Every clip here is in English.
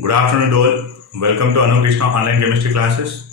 Good afternoon to all. Welcome to Anu Krishna online chemistry classes.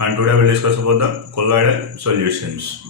And today we'll discuss about the colloidal solutions.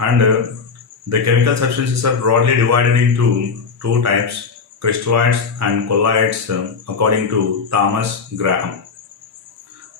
And the chemical substances are broadly divided into two types, crystalloids and colloids, according to Thomas Graham.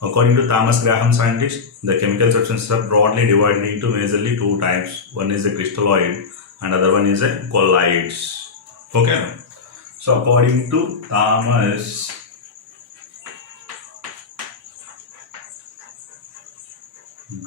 According to Thomas Graham scientist, the chemical substances are broadly divided into majorly two types. One is a crystalloid and other one is a colloids. Okay. So according to Thomas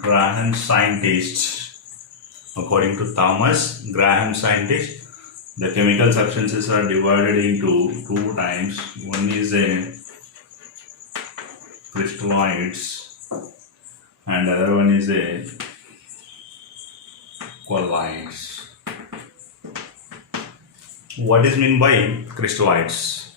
Graham scientist, the chemical substances are divided into two types. One is a crystalloids and other one is a colloids. What is meant by crystalloids?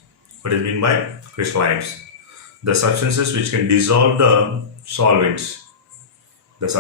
The substances which can dissolve the solvents. And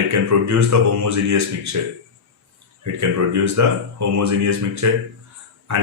it can produce the homogeneous mixture. And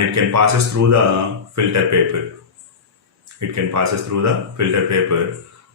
it can passes through the filter paper.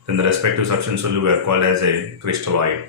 Then the respective substance only were called as a crystalloid.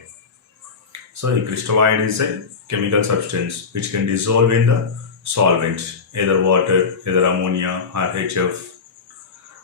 So a crystalloid is a chemical substance which can dissolve in the solvent, either water, either ammonia or HF.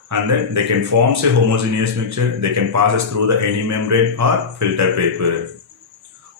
And then they can form a homogeneous mixture. They can pass through the any membrane or filter paper.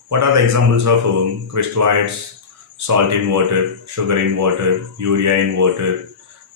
What are the examples of crystalloids? Salt in water, sugar in water, urea in water.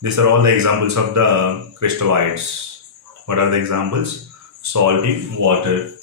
These are all the examples of the crystalloids. What are the examples? Salt in water.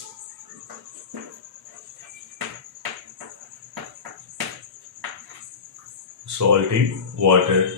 Salt in water.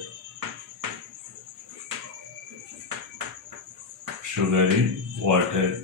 Sugar in water.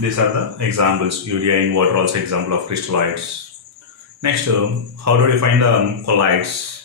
These are the examples. Urea in water also example of crystalloids. Next, how do we find the colloids?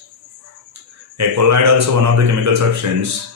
A colloid also one of the chemical substance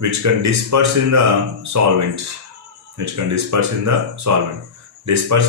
which can disperse in the solvent. Disperse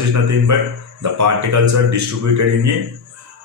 is nothing but the particles are distributed in a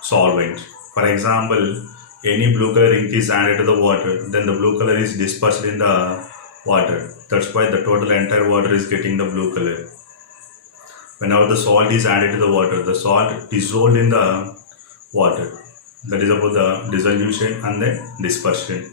solvent. For example, any blue color ink is added to the water, then the blue color is dispersed in the water. That's why the total entire water is getting the blue color. Whenever the salt is added to the water, the salt dissolved in the water. That is about the dissolution and the dispersion.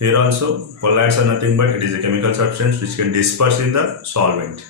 Here also, colloids are nothing but it is a chemical substance which can disperse in the solvent.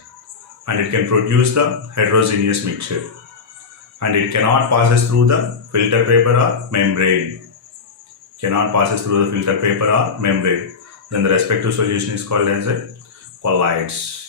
And it can produce the heterogeneous mixture. And it cannot pass through the filter paper or membrane. Then the respective solution is called as a colloids.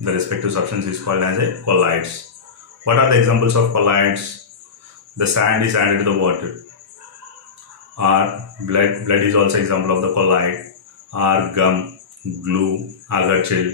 The respective substance is called as a colloids. What are the examples of colloids? The sand is added to the water. Or blood is also example of the colloid. Or gum, glue, agar gel.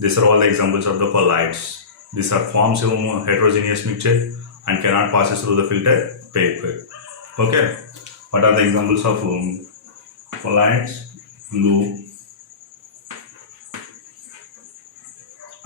These are all the examples of the colloids. These are forms of heterogeneous mixture and cannot pass through the filter paper. Okay. What are the examples of colloids? Glue,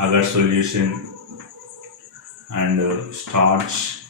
agar solution, and starch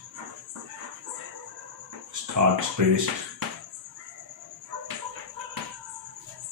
paste.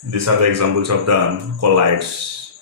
These are the examples of the colloids.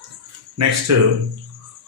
Next,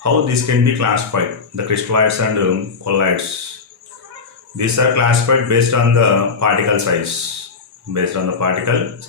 how this can be classified? The crystalloids and colloids. These are classified based on the particle size. Based on the particle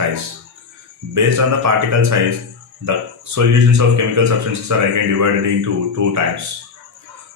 size, the solutions of chemical substances are again divided into two types.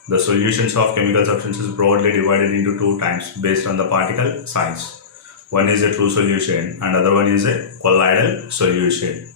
The solutions of chemical substances broadly divided into two types based on the particle size. One is a true solution and other one is a colloidal solution.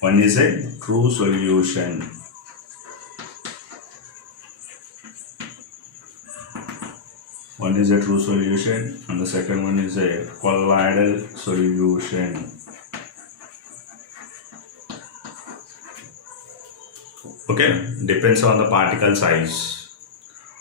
One is a true solution and the second one is a colloidal solution. Okay, depends on the particle size.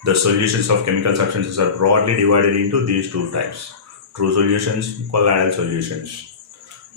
The solutions of chemical substances are broadly divided into these two types. True solutions, colloidal solutions.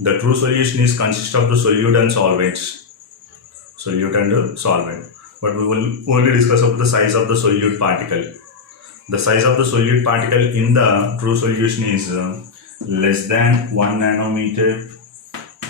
The true solution is consists of the solute and solvent. But we will only discuss about the size of the solute particle. The size of the solute particle in the true solution is less than 1 nanometer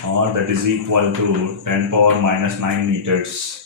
or that is equal to 10 power minus 9 meters,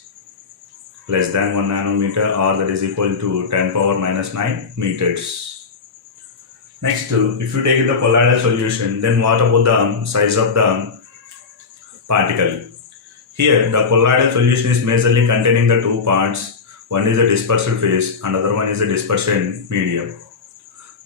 less than 1 nanometer, or that is equal to 10 power minus 9 meters. Next, if you take the colloidal solution, then what about the size of the particle? Here, the colloidal solution is majorly containing the two parts. One is the dispersed phase, another one is the dispersion medium.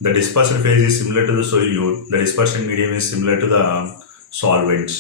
The dispersed phase is similar to the solute, the dispersion medium is similar to the solvent.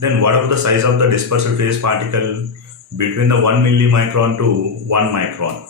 Then what about the size of the dispersed phase particle? Between the 1 millimicron to 1 micron.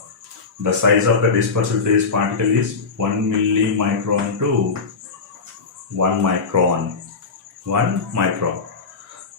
The size of the dispersed phase particle is 1 millimicron to 1 micron. 1 micron.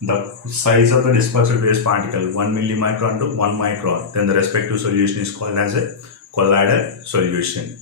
The size of the dispersed phase particle 1 millimicron to 1 micron. Then the respective solution is called as a colloidal solution.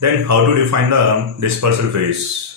Then how to define the dispersed phase?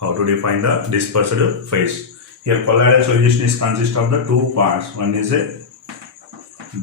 How to define the dispersed phase? Here colloidal solution is consist of the two parts. One is a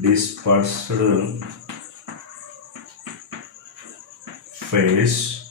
dispersed phase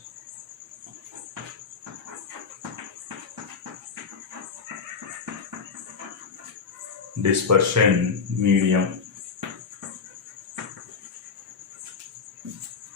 dispersion medium.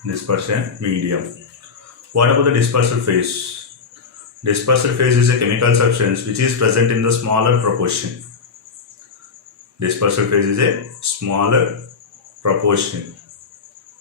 Dispersion medium. What about the dispersed phase? Dispersed phase is a chemical substance which is present in the smaller proportion. Dispersed phase is a smaller proportion.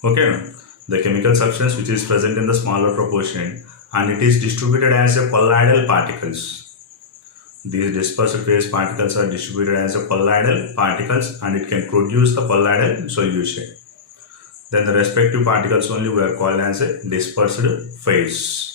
Okay, the chemical substance which is present in the smaller proportion, and it is distributed as a colloidal particles. These dispersed phase particles are distributed as a colloidal particles, and it can produce the colloidal solution. Then the respective particles only were called as a dispersed phase.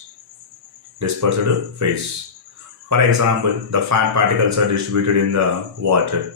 Dispersed phase. For example, the fat particles are distributed in the water.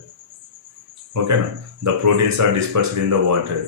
Okay, the proteins are dispersed in the water.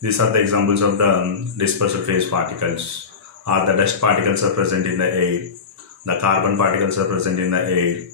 These are the examples of the dispersed phase particles. Or the dust particles are present in the air. The carbon particles are present in the air.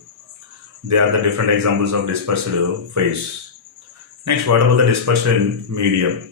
They are the different examples of dispersed phase. Next, what about the dispersion medium?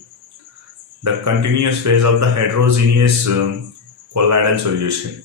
The continuous phase of the heterogeneous colloidal solution.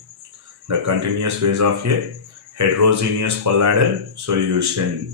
The continuous phase of a heterogeneous colloidal solution,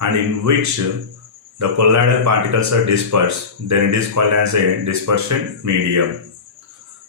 and in which the colloidal particles are dispersed, then it is called as a dispersion medium.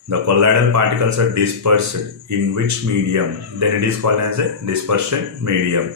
The colloidal particles are dispersed in which medium? Then it is called as a dispersion medium.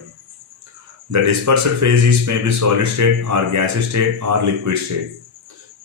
The dispersed phase is maybe solid state or gaseous state or liquid state.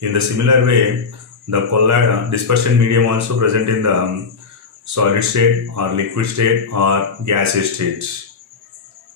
In the similar way, the colloidal dispersion medium also present in the solid state or liquid state or gaseous state.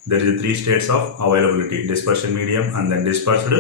There is three states of availability: dispersion medium and then dispersed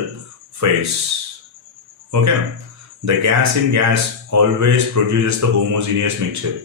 phase. Okay. The gas in gas always produces the homogeneous mixture.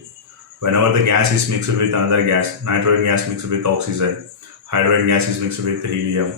Whenever the gas is mixed with another gas, nitrogen gas mixed with oxygen, hydrogen gas is mixed with helium,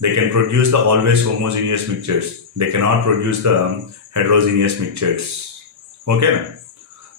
they can produce the always homogeneous mixtures. They cannot produce the heterogeneous mixtures. Okay.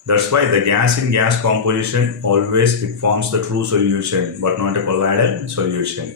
That's why the gas in gas composition always it forms the true solution but not a colloidal solution.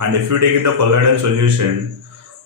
And if you take the colloidal solution,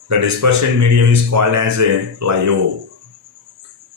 the dispersion medium is called as a LiO.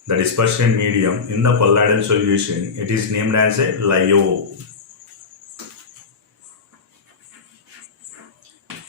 The dispersion medium in the colloidal solution, it is named as a LiO.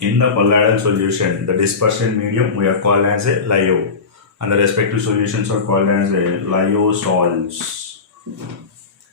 In the colloidal solution, the dispersion medium we are called as a LiO, and the respective solutions are called as a lyosols.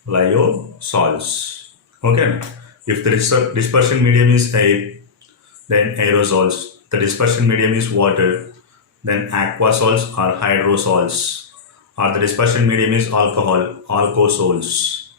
Lyosols. Okay. If the dispersion medium is air, then aerosols. The dispersion medium is water, then aquasols or hydrosols. Or the dispersion medium is alcohol, alcosols.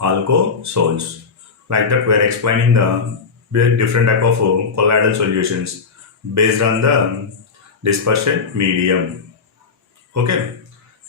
Alcosols. Like that, we are explaining the different type of colloidal solutions based on the dispersion medium. Okay.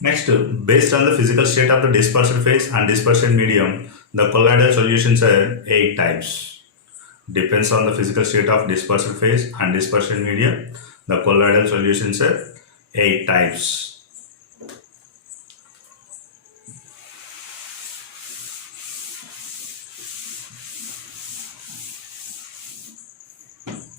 Next, based on the physical state of the dispersed phase and dispersion medium, the colloidal solutions are 8 types. Depends on the physical state of dispersed phase and dispersion medium, the colloidal solutions are 8 types.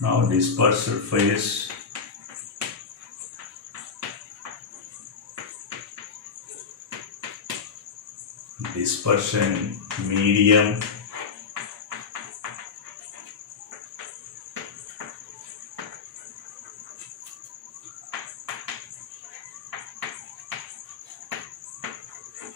Now dispersed phase, dispersion medium,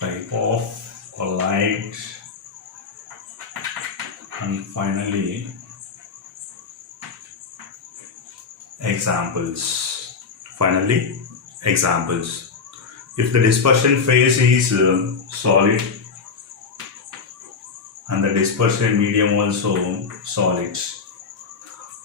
type of colloid, and finally examples. If the dispersion phase is solid and the dispersion medium also solid,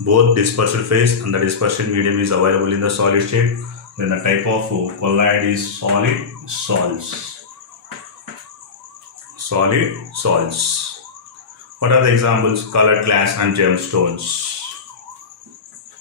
both dispersion phase and the dispersion medium is available in the solid state, then the type of colloid is solid salts. What are the examples? Colored glass and gemstones.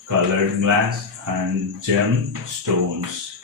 Colored glass and gemstones.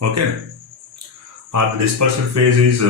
Okay. The dispersion phase is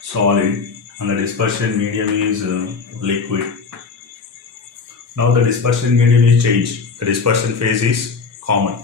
solid and the dispersion medium is liquid. Now the dispersion medium is changed. The dispersion phase is common.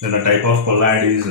Then the type of colloid is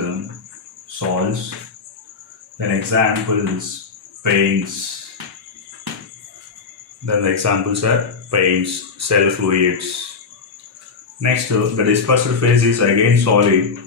salts. Then examples, paints. Then the examples are paints, cell fluids. Next, the dispersion phase is again solid.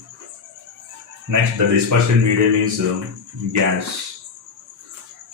Next, the dispersion medium is gas.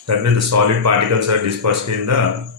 That means the solid particles are dispersed in the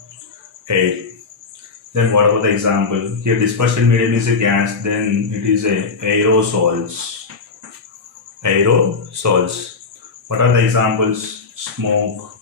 air. Then what about the example? Here dispersion medium is a gas, then it is a aerosols. What are the examples? Smoke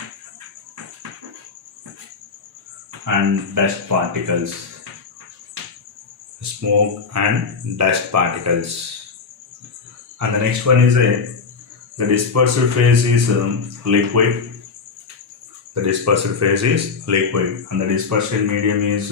and dust particles. And the next one is the dispersal phase is liquid. The dispersal phase is liquid and the dispersion medium is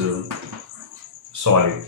solid.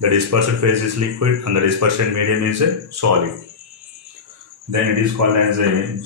The dispersal phase is liquid and the dispersion medium is solid. Then it is called as a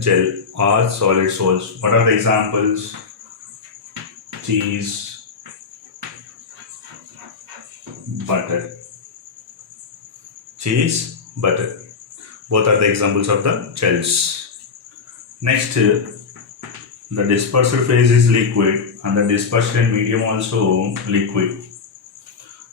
gel. Or solid salts. What are the examples? Cheese, butter. Both are the examples of the gels. Next, the dispersal phase is liquid and the dispersion medium also liquid.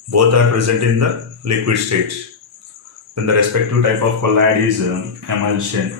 Both are present in the liquid state. Then the respective type of colloid is emulsion.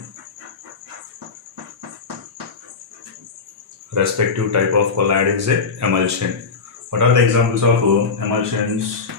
What are the examples of emulsions?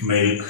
Milk,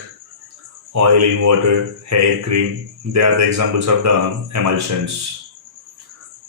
oil in water, hair cream. They are the examples of the emulsions.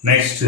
Next,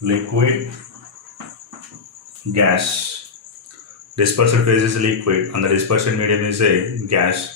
liquid, gas. Dispersal phase is liquid and the dispersion medium is a gas.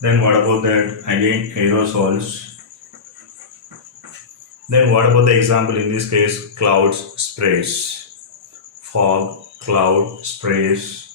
Then what about that? Again, aerosols. Then what about the example in this case? Clouds, sprays. Fog, cloud, sprays.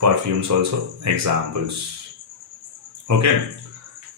Perfumes also examples. Okay.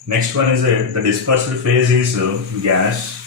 Next one is the dispersal phase is gas.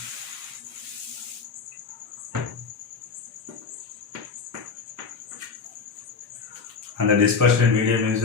And the dispersion medium is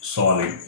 solid.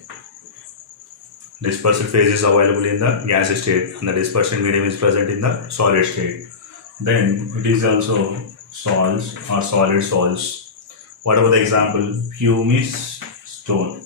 Dispersal phase is available in the gas state and the dispersion medium is present in the solid state. Then it is also salts or solid salts. What about the example? Pumice stone.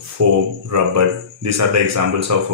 Foam, rubber. These are the examples of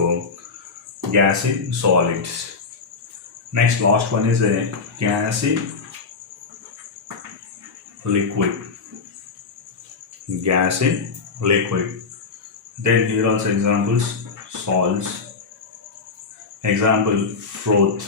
gassy solids. Next, last one is a gassy liquid. Then here also examples: salts. Example: froth,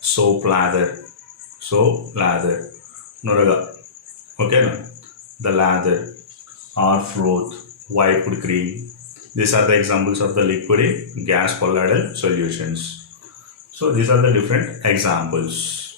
soap lather, Nuraga. Okay, no? The lather or froth, white cream. These are the examples of the liquid gas colloidal solutions. So these are the different examples.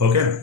Okay.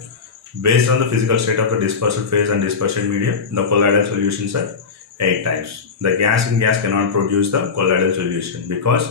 Based on the physical state of the dispersal phase and dispersion medium, the colloidal solutions are 8 types. The gas in gas cannot produce the colloidal solution because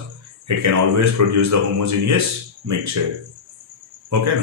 it can always produce the homogeneous mixture. Okay.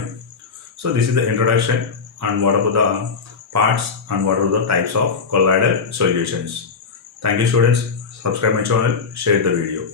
So this is the introduction and what are the parts and what are the types of colloidal solutions. Thank you students. Subscribe my channel, share the video.